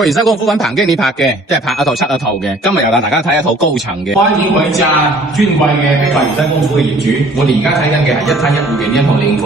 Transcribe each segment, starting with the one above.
個原生功夫揾彭經理拍嘅，即係拍一套出一套嘅。今日又帶大家睇一套高層嘅。歡迎回家，尊貴嘅碧桂原生功夫嘅業主，我哋而家睇緊嘅係一梯一戶嘅呢一套靚房。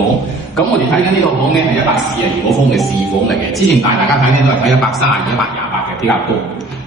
咁我哋睇緊呢套房咧係142嗰風嘅試房嚟嘅，之前帶大家睇咧都係睇132、128嘅比較多。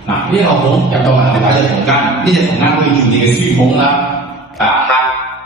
嗱，呢一個房入到嚟，我哋睇隻房間，呢隻房間可以住你嘅書房啦，客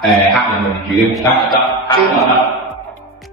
人嚟住嘅房間又得，客房又得。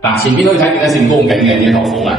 嗱，前面可以睇見一線光景嘅呢一套房啊，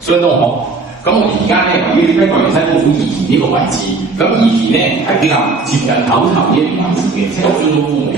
相當好。咁我而家咧由於碧桂原生功夫二期呢個位置，咁二期咧係比較接近口頭呢一邊位置嘅，即係相當風味，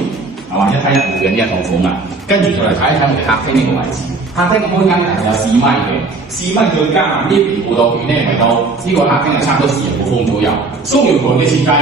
係嘛？一梯一戶嘅呢一套房啊，跟住再嚟睇一睇我哋客廳呢個位置。客廳嘅開間係有4米嘅，4米再加呢邊過道圈咧嚟到呢個客廳係差唔多40個方左右。雙陽台嘅設計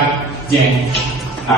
正，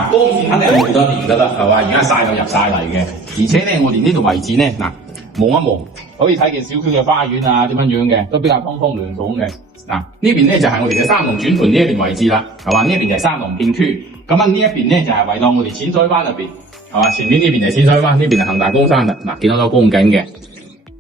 光線肯定係冇得連㗎啦，係嘛？而家曬到入晒嚟嘅，而且咧我哋呢度位置咧嗱。望一望，可以睇見小區嘅花園啊，點樣樣嘅，都比較通風涼爽嘅。嗱，呢邊咧就係我哋嘅三龍轉盤呢一邊位置啦，係嘛？呢一邊就係三龍片區，咁啊呢一邊咧就係圍到我哋淺水灣入邊，係嘛？前面呢邊就係淺水灣，呢邊係恒大高山啦。嗱，見到個光景嘅，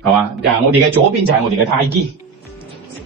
係嘛？又係我哋嘅左邊就係我哋嘅太基。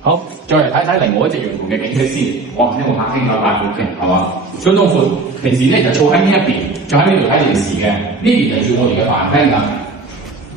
好，再嚟睇睇另外一隻陽台嘅景色先。哇，呢個客廳夠大嘅，係嘛？相當闊。平時咧就坐喺呢一邊，就喺呢度睇電視嘅。呢邊就住我哋嘅飯廳啦。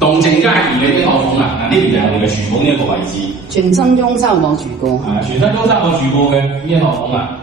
動靜皆宜嘅呢套房啊，呢邊就係我哋嘅廚房呢一個位置。全新裝修冇住過。全新裝修我住過嘅呢一套房啊，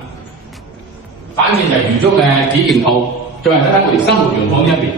反正就係如足嘅幾件套。再嚟睇睇我哋生活陽房呢一邊。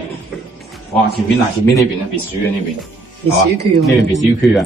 哇，前邊呢邊啊，別墅嘅呢邊。別墅區喎。呢邊別墅區啊，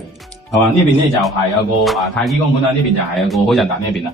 係嘛？呢邊咧就係有個太基公館啦，呢邊就係有個海陣達呢一邊啦，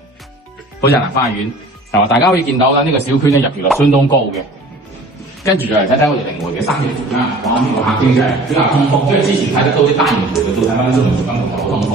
海陣達花園係嘛？大家可以見到啦，呢個小區咧入住率相當高嘅。跟住再嚟睇睇我哋另外嘅3隻房間，哇！呢個客廳真係比較通風，即係之前睇得到啲單元戶嘅都睇翻中門房間好通風。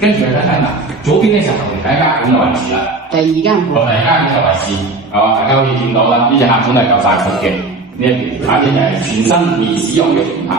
跟住嚟睇睇嗱，左邊咧就係我哋第一間房嘅位置啦。第二間房嘅位置，係嘛？大家可以見到啦，呢隻客房係夠晒闊嘅，呢一邊反正就係全新未使用嘅形態。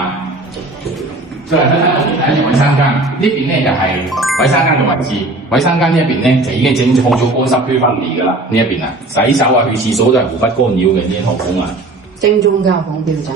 再嚟睇睇我哋第一隻衞生間，呢邊咧就係衞生間嘅位置。衞生間呢一邊咧就已經整好咗乾濕區分離㗎啦，呢一邊啊，洗手啊、去廁所都係互不干擾嘅呢一套房啊。精裝交房標準，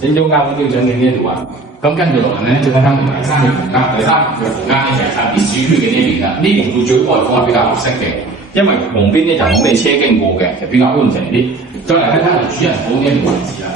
精裝交房標準嘅呢一度啊，咁跟住落嚟咧，再睇翻我哋第三嘅房間，第三嘅房間咧就係別墅區嘅呢邊啦。呢邊到最外房係比較合適嘅，因為旁邊咧就冇咩車經過嘅，就比較安靜啲。再嚟睇睇我哋主人房呢一邊位置啦。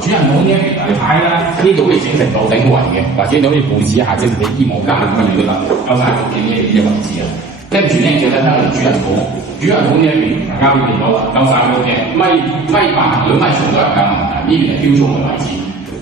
主人房呢一邊嚟睇啦，呢度可以整成到頂圍嘅，或者你可以佈置一下，即係你衣帽間咁樣都得，夠晒條件呢邊嘅位置啊。跟住咧，再睇睇我哋主人房。主人房呢一邊，大家會見到啦，夠晒嘅，米8、2米長都係唔夠問題。呢邊係標準嘅位置。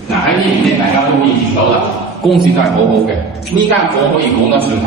嗱喺呢邊咧，大家都可以見到啦，光線都係好好嘅。呢間房可以講得算係，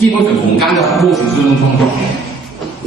基本上房間都係光線相當充足嘅。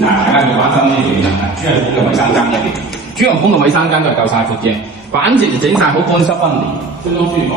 嗱，大家要關心呢邊啦，主人房嘅衞生間一邊，主人房嘅衞生間都係夠晒闊嘅，反正就整晒好乾濕分離，相當舒服。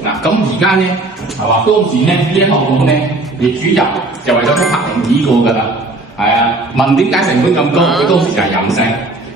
嗱，咁而家咧係話當時咧呢一套房咧，業主入就為咗拍定呢個㗎啦。係啊，問點解成本咁高？佢當時就係任性。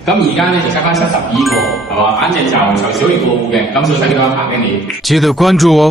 咁而家咧就加翻72個，係嘛？反正就隨小而過戶嘅，咁所以睇到一拍俾你。記得關注哦。